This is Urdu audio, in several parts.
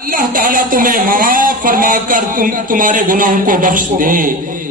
اللہ تعالیٰ تمہیں معاف فرما کر تمہارے گناہوں کو بخش دے.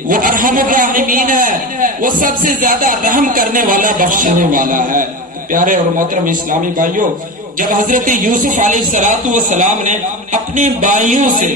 وہ ارحم الراحمین ہے، وہ سب سے زیادہ رحم کرنے والا، بخشنے والا ہے. پیارے اور محترم اسلامی بھائیوں، جب حضرت یوسف علیہ السلام نے اپنے بھائیوں سے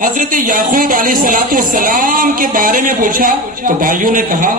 حضرت یعقوب علیہ السلام کے بارے میں پوچھا تو بھائیوں نے کہا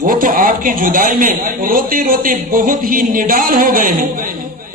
وہ تو آپ کی جدائی میں روتے روتے بہت ہی نڈال ہو گئے ہیں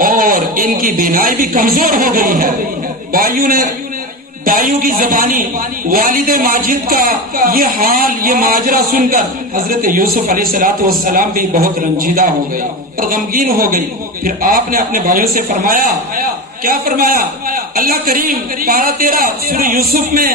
اور ان کی بینائی بھی کمزور ہو گئی ہے. بھائیوں کی زبانی والد ماجد کا یہ حال، یہ ماجرا سن کر حضرت یوسف علیہ السلام بھی بہت رنجیدہ ہو گئے اور غمگین ہو گئی. پھر آپ نے اپنے بھائیوں سے فرمایا، کیا فرمایا؟ اللہ کریم پارہ 13 سورہ یوسف میں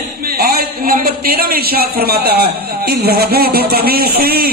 آیت نمبر 13 میں ارشاد فرماتا ہے، اذهبوا بقمیصی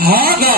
ہاذا،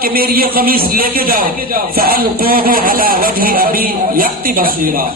کہ میری یہ قمیص لے کے جاؤ، فالقوه علی وجه ابی یأتی بصیرا،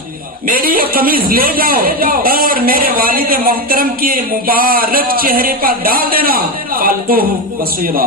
میری یہ قمیص لے جاؤ اور میرے والد محترم کے مبارک چہرے پر ڈال دینا. فالقوه بصیرا،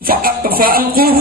فالقوه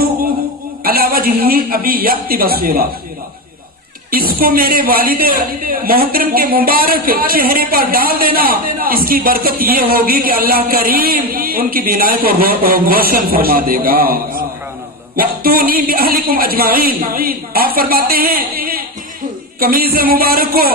علی وجه ابی یأتی بصیرا، اس کو میرے والد محترم کے مبارک چہرے پر ڈال دینا. اس کی برکت یہ ہوگی کہ اللہ کریم ان کی بینائی کو روشن فرما دے گا. وَأْتُونِي بِأَهْلِكُمْ أَجْمَعِينَ، آپ فرماتے ہیں قمیص مبارک کو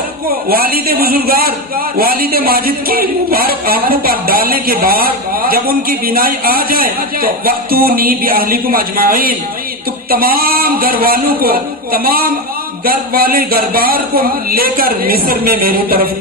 والد بزرگوار والد ماجد کی مبارک آنکھوں پر ڈالنے کے بعد جب ان کی بینائی آ جائے تو وَأْتُونِي بِأَهْلِكُمْ أَجْمَعِينَ، تو تمام گھر والوں کو، تمام گھر والے گھر بار کو لے کر مصر میں میری طرف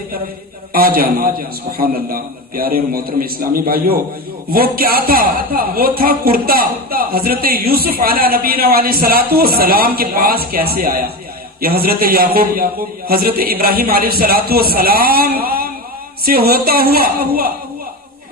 آ جانا. سبحان اللہ. پیارے اور محترم اسلامی بھائیوں، وہ کیا تھا؟ وہ تھا کرتا. حضرت یوسف علیہ نبینا علیہ السلام کے پاس کیسے آیا؟ یہ حضرت یعقوب، حضرت ابراہیم علیہ السلام سے ہوتا ہوا،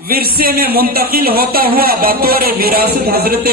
ورثے میں منتقل ہوتا ہوا بطور وراثت حضرت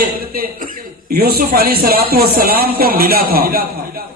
یوسف علیہ السلام کو ملا تھا.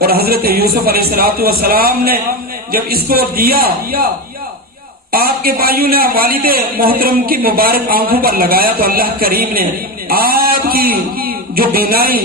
اور حضرت یوسف علیہ السلام نے جب اس کو دیا، آپ کے بھائیوں نے والد محترم کی مبارک آنکھوں پر لگایا تو اللہ کریم نے آپ کی جو بینائی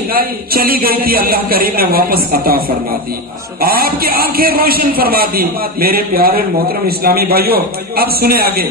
چلی گئی تھی اللہ کریم نے واپس عطا فرما دی، آپ کی آنکھیں روشن فرما دی. میرے پیارے محترم اسلامی بھائیوں، اب سنیں آگے.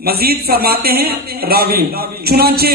مزید فرماتے ہیں راوی، چنانچہ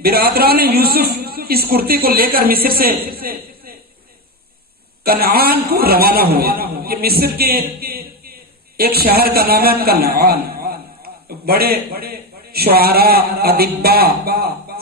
برادران یوسف اس کرتے کو لے کر مصر سے کنعان کو روانہ ہوئے. یہ مصر کے ایک شہر کا نام ہے کنعان. بڑے شعراء، ادباء،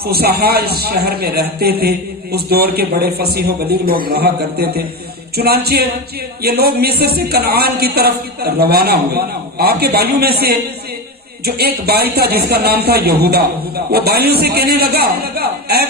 فصحاء اس شہر میں رہتے تھے. اس دور کے بڑے فصیح و بلیغ لوگ رہا کرتے تھے. چنانچہ یہ لوگ مصر سے کنعان کی طرف روانہ ہوئے. آپ کے بھائیوں میں سے جو ایک بھائی تھا جس کا نام تھا یہودا، وہ بھائیوں سے کہنے لگا، اے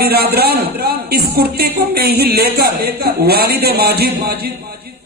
برادران، اس کرتے کو میں ہی لے کر والد ماجد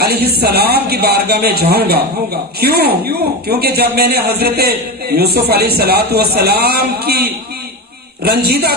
علیہ السلام کی بارگاہ میں جاؤں گا. کیونکہ جب میں نے حضرت یوسف علیہ السلام کی رنجیدہ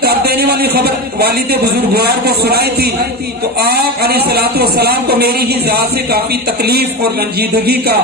کر دینے والی خبر والد بزرگوار کو سنائی تھی تو آپ علیہ السلام کو میری ہی ذات سے کافی تکلیف اور رنجیدگی کا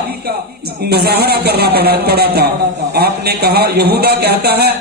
مظاہرہ کرنا پڑا تھا. آپ نے کہا، یہودا کہتا ہے،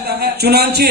چنانچہ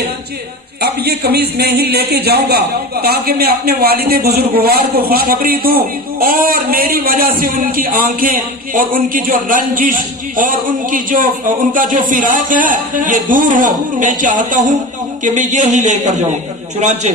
اب یہ قمیص میں ہی لے کے جاؤں گا تاکہ میں اپنے والد بزرگوار کو خوشخبری دوں اور میری وجہ سے ان کی آنکھیں اور ان کی جو رنجش اور ان کا جو فراق ہے یہ دور ہو. میں چاہتا ہوں کہ میں یہ ہی لے کر جاؤں. چنانچہ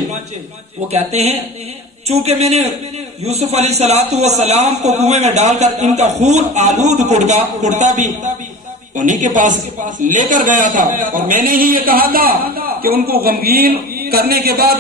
وہ کہتے ہیں، چونکہ میں نے یوسف علیہ السلام کو کنویں میں ڈال کر ان کا خون آلود کرتا بھی انہی کے پاس لے کر گیا تھا، اور میں نے ہی یہ کہا تھا کہ ان کو غمگین کرنے کے بعد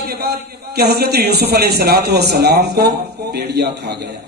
کہ حضرت یوسف علیہ السلام کو بھیڑیا کھا گیا.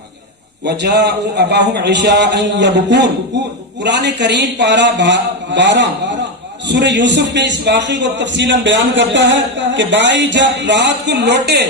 وَجَاءُوا أَبَاهُمْ عِشَاءً يَبْكُونَ. قرآن کریم پارہ 12 سورہ یوسف میں اس واقعے کو تفصیلاً بیان کرتا ہے کہ بھائی جب رات کو لوٹے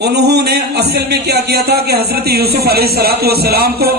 انہوں نے اصل میں کیا کیا تھا کہ حضرت یوسف علیہ السلام کو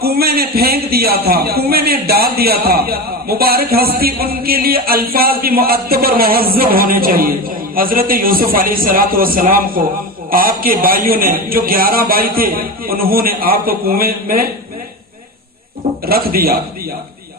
کنویں میں پھینک دیا تھا، کنویں میں ڈال دیا تھا. مبارک ہستی، ان کے لیے الفاظ بھی مؤدب اور مہذب ہونے چاہیے. حضرت یوسف علیہ السلام کو آپ کے بھائیوں نے، جو 11 بھائی تھے، انہوں نے آپ کو کنویں میں رکھ دیا.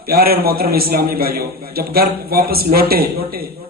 پیارے اور محترم اسلامی بھائیوں، جب گھر واپس لوٹے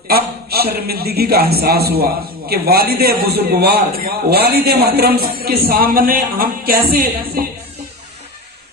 اب شرمندگی کا احساس ہوا کہ والد بزرگوار، والد محترم کے سامنے ہم کیسے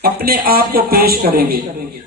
اپنے آپ کو پیش کریں گے،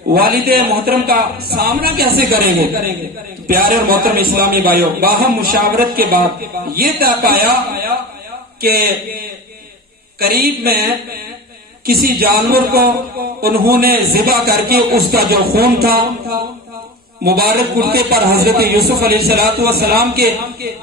والد محترم کا سامنا کیسے کریں گے۔ پیارے اور محترم اسلامی بھائیوں، باہم مشاورت کے بعد یہ طے پایا کہ قریب میں کسی جانور کو انہوں نے ذبح کر کے اس کا جو خون تھا مبارک کرتے پر حضرت یوسف علیہ السلام کے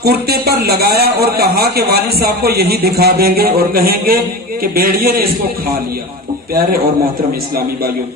کرتے پر لگایا اور کہا کہ والد صاحب کو یہی دکھا دیں گے اور کہیں گے کہ بھیڑیے نے اس کو کھا لیا۔ پیارے اور محترم اسلامی بھائیوں،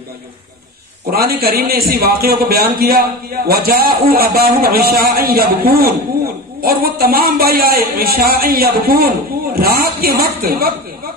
قرآن کریم نے اسی واقعے کو بیان کیا، وَجَاءُوا أَبَاهُمْ عِشَاءً يَبْكُونَ، اور وہ تمام بھائی آئے عشاء یبکون، رات کے وقت،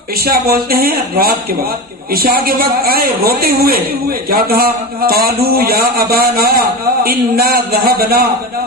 عشاء بولتے ہیں رات کے وقت، عشاء کے وقت آئے روتے ہوئے، کیا کہا؟ قالوا یا ابانا انا ذهبنا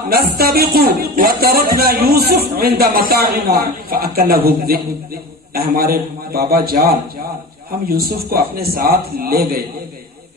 نستبق وتركنا يوسف عند متاعنا فاكله الذئب، اے ہمارے بابا جان، ہم یوسف کو اپنے ساتھ لے گئے،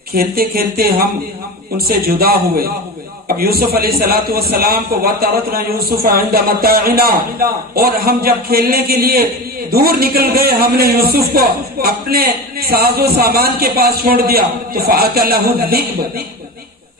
کھیلتے کھیلتے ہم ان سے جدا ہوئے۔ اب یوسف علیہ السلام کو وَتَرَكْنَا يُوسُفَ عِنْدَ مَتَاعِنَا، اور ہم جب کھیلنے کے لیے دور نکل گئے ہم نے یوسف کو اپنے ساز و سامان کے پاس چھوڑ دیا تو فَأَكَلَهُ الذِّئْبُ،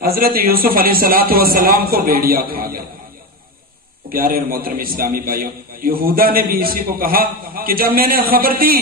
حضرت یوسف علیہ السلام کو بھیڑیا کھا گیا۔ پیارے اور محترم اسلامی بھائیوں، یہودا نے بھی اسی کو کہا کہ جب میں نے خبر دی،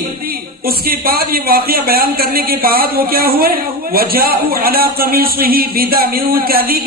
اس کے بعد یہ واقعہ بیان کرنے کے بعد وہ کیا ہوئے؟ وَجَاءُوا عَلَىٰ قَمِيصِهِ بِدَمٍ كَذِبٍ،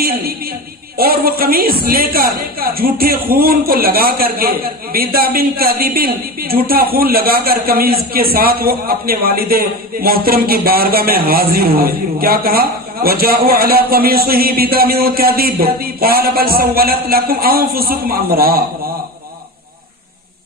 اور وہ قمیص لے کر جھوٹے خون کو لگا کر کے، بِدَمٍ كَذِبٍ، جھوٹا خون لگا کر قمیص کے ساتھ وہ اپنے والد محترم کی بارگاہ میں حاضر ہوئے۔ کیا کہا؟ وَجَاءُوا عَلَىٰ قَمِيصِهِ بِدَمٍ كَذِبٍ قَالَ بَلْ سَوَّلَتْ لَكُمْ أَنفُسُكُمْ أَمْرًا۔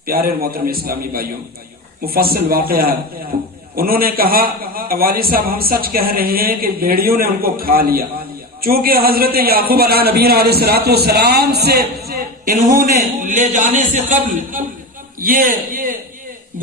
پیارے اور محترم اسلامی بھائیوں، مفصل واقعہ ہے۔ انہوں نے کہا والد صاحب ہم سچ کہہ رہے ہیں کہ بھیڑیوں نے ان کو کھا لیا۔ چونکہ حضرت یعقوب علیہ نبینا علیہ السلام سے انہوں نے لے جانے سے قبل یہ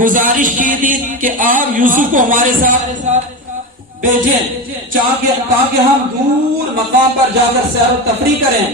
گزارش کی تھی کہ آپ یوسف کو ہمارے ساتھ بھیجیں تاکہ ہم دور مقام پر جا کر سیر و تفریح کریں،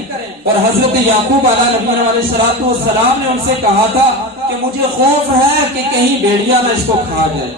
اور حضرت یعقوب علیہ نبینا علیہ السلام نے ان سے کہا تھا کہ مجھے خوف ہے کہ کہیں بھیڑیا نہ اس کو کھا جائے،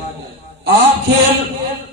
آپ کھیل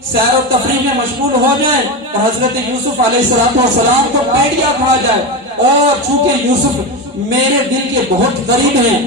سیر و تفریح میں مشغول ہو جائیں اور حضرت یوسف علیہ السلام کو بھیڑیا کھا جائے۔ اور چونکہ یوسف میرے دل کے بہت قریب ہیں،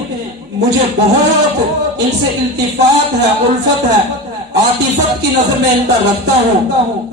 مجھے بہت ان سے التفات ہے، الفت ہے، عاطفت کی نظر میں ان پر رکھتا ہوں،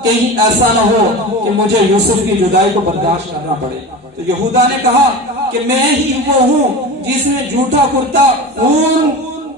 کہیں ایسا نہ ہو کہ مجھے یوسف کی جدائی کو برداشت کرنا پڑے۔ تو یہودا نے کہا کہ میں ہی وہ ہوں جس نے جھوٹا کرتا، خون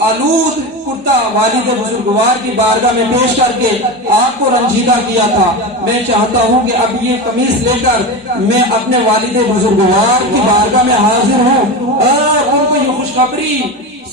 آلود کرتا والد بزرگوار کی بارگاہ میں پیش کر کے آپ کو رنجیدہ کیا تھا۔ میں چاہتا ہوں کہ اب یہ قمیص لے کر میں اپنے والد بزرگوار کی بارگاہ میں حاضر ہوں اور ان کو یہ خوشخبری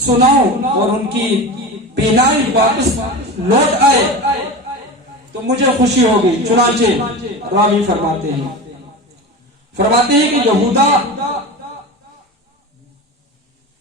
سناؤں اور ان کی بینائی واپس لوٹ آئے تو مجھے خوشی ہوگی۔ چنانچہ راوی فرماتے ہیں کہ یہودا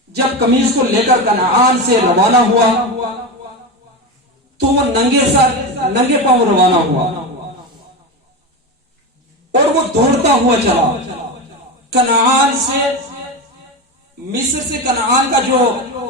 جب قمیص کو لے کر کنعان سے روانہ ہوا تو وہ ننگے پاؤں روانہ ہوا اور وہ دوڑتا ہوا چلا۔ کنعان سے، مصر سے کنعان کا جو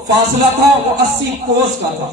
فاصلہ تھا وہ 80 کوس کا تھا۔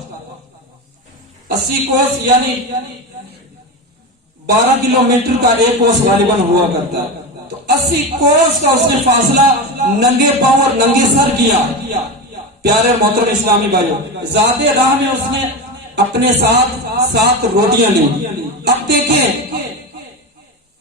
80 کوس یعنی 12 کلومیٹر کا ایک کوس غالباً ہوا کرتا ہے، تو 80 کوس کا اس نے فاصلہ ننگے پاؤں اور ننگے سر کیا۔ پیارے اور محترم اسلامی بھائیوں، ذات راہ میں اس نے اپنے ساتھ 7 روٹیاں لی۔ اب دیکھیں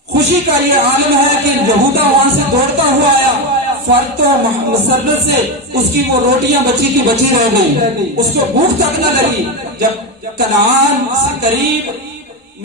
خوشی کا یہ عالم ہے کہ یہودا وہاں سے دوڑتا ہوا آیا، فرد تو مسرت سے اس کی وہ روٹیاں بچی کی بچی رہ گئی، اس کو بھوک تک نہ لگی۔ جب کنعان سے قریب،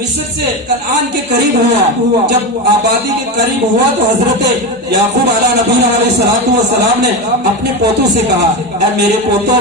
مصر سے کنعان کے قریب ہوا، جب آبادی کے قریب ہوا تو حضرت یعقوب علیہ نبینا علیہ السلام نے اپنے پوتوں سے کہا اے میرے پوتو،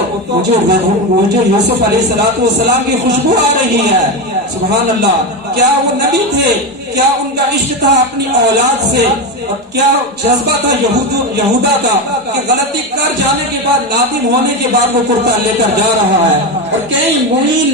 مجھے یوسف علیہ السلام کی خوشبو آ رہی ہے، سبحان اللہ، کیا وہ نبی تھے؟ کیا ان کا عشق تھا اپنی اولاد سے؟ اور کیا جذبہ تھا یہودا کا کہ غلطی کر جانے کے بعد، نادم ہونے کے بعد وہ کرتا لے کر جا رہا ہے، اور کئی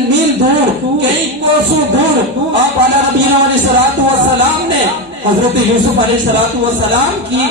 میل دور، کئی کوسوں دور آپ علیہ نبینا علیہ الصلوۃ والسلام نے حضرت یوسف علیہ الصلوۃ والسلام کی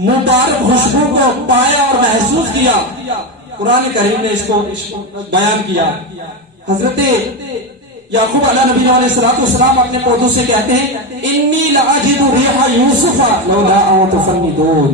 مبارک خوشبو کو پایا اور محسوس کیا۔ قرآن کریم نے اس کو بیان کیا۔ حضرت یعقوب علیہ نبی علیہ الصلوۃ والسلام اپنے پودوں سے کہتے ہیں انی لاجد ریح یوسف لولا ان تفندون،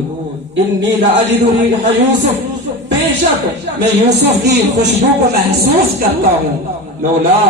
انی لاجد ریح یوسف، بے شک میں یوسف کی خوشبو کو محسوس کرتا ہوں، لولا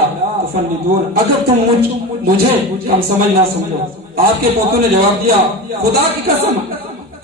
تفندون، اگر تم مجھے کم سمجھ نہ سمجھو۔ آپ کے پوتوں نے جواب دیا خدا کی قسم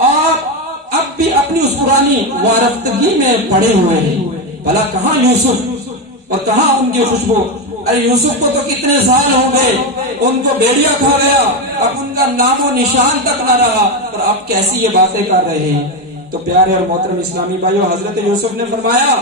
آپ اب بھی اپنی اس پرانی وارفتگی میں پڑے ہوئے ہیں، بھلا کہاں یوسف اور کہاں ان کی خوشبو؟ ارے یوسف کو تو کتنے سال ہو گئے، ان کو بیڑیا کھا گیا، اب ان کا نام و نشان تک نہ رہا، اور آپ کیسی یہ باتیں کر رہے ہیں؟ تو پیارے اور محترم اسلامی بھائیو، حضرت یوسف نے فرمایا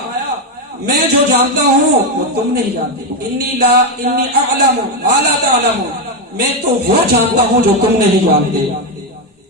میں جو جانتا ہوں وہ تم نہیں جانتے، انی اعلم ما لا تعلمون، میں تو وہ جانتا ہوں جو تم نہیں جانتے۔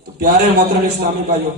تو پیارے اور محترم اسلامی بھائیو،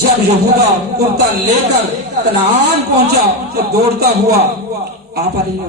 جب یہودا کرتا لے کر کنعان پہنچا تو دوڑتا ہوا آپ علیہ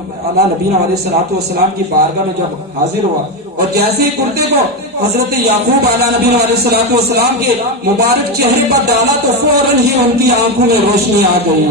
نبینا علیہ الصلوۃ والسلام کی بارگاہ میں جب حاضر ہوا، اور جیسے ہی کرتے کو حضرت یعقوب علیہ نبینا علیہ الصلوۃ والسلام کے مبارک چہرے پر ڈالا تو فوراً ہی ان کی آنکھوں میں روشنی آ گئی۔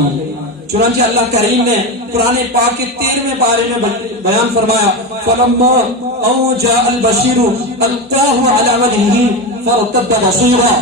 چنانچہ اللہ کریم نے قرآن پاک کے 13ویں پارے میں بیان فرمایا فَلَمَّا أَوْ جَاءَ الْبَشِيرُ أَلْقَاهُ عَلَى وَجْهِهِ فَارْتَدَّ بَصِيرًا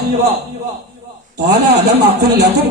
قَالَ أَلَمْ أَقُل لَّكُمْ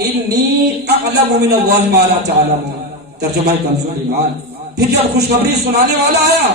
إِنِّي أَعْلَمُ مِنَ اللَّهِ مَا لَا تَعْلَمُونَ۔ ترجمہ کنز ایمان۔ پھر جب خوشخبری سنانے والا آیا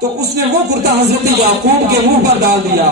تو اس نے وہ کرتا حضرت یعقوب کے منہ پر ڈال دیا،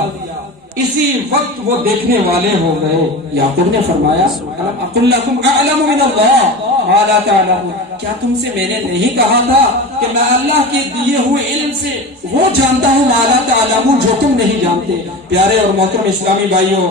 اسی وقت وہ دیکھنے والے ہو گئے۔ یعقوب نے فرمایا الم اقل لکم اعلم من اللہ ما لا تعلمون، کیا تم سے میں نے نہیں کہا تھا کہ میں اللہ کے دیے ہوئے علم سے وہ جانتا ہوں ما لا تعلمون، جو تم نہیں جانتے۔ پیارے اور محترم اسلامی بھائیوں،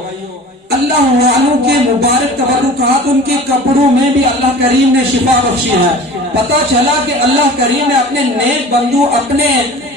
اللہ والوں کے مبارک تبرکات، ان کے کپڑوں میں بھی اللہ کریم نے شفا بخشی ہے۔ پتا چلا کہ اللہ کریم نے اپنے نیک بندو، اپنے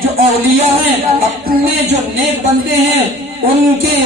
جو اولیاء ہیں، اپنے جو نیک بندے ہیں، ان کے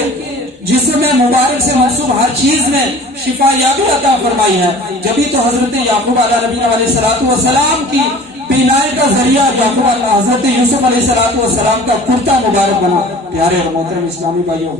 جسم مبارک سے منسوب ہر چیز میں شفا یابی عطا فرمائی ہے۔ جبھی تو حضرت یعقوب علیہ نبی علیہ الصلوۃ والسلام کی بینائی کا ذریعہ یعقوب حضرت یوسف علیہ الصلوۃ والسلام کا کرتا مبارک بنا۔ پیارے اور محترم اسلامی بھائیوں،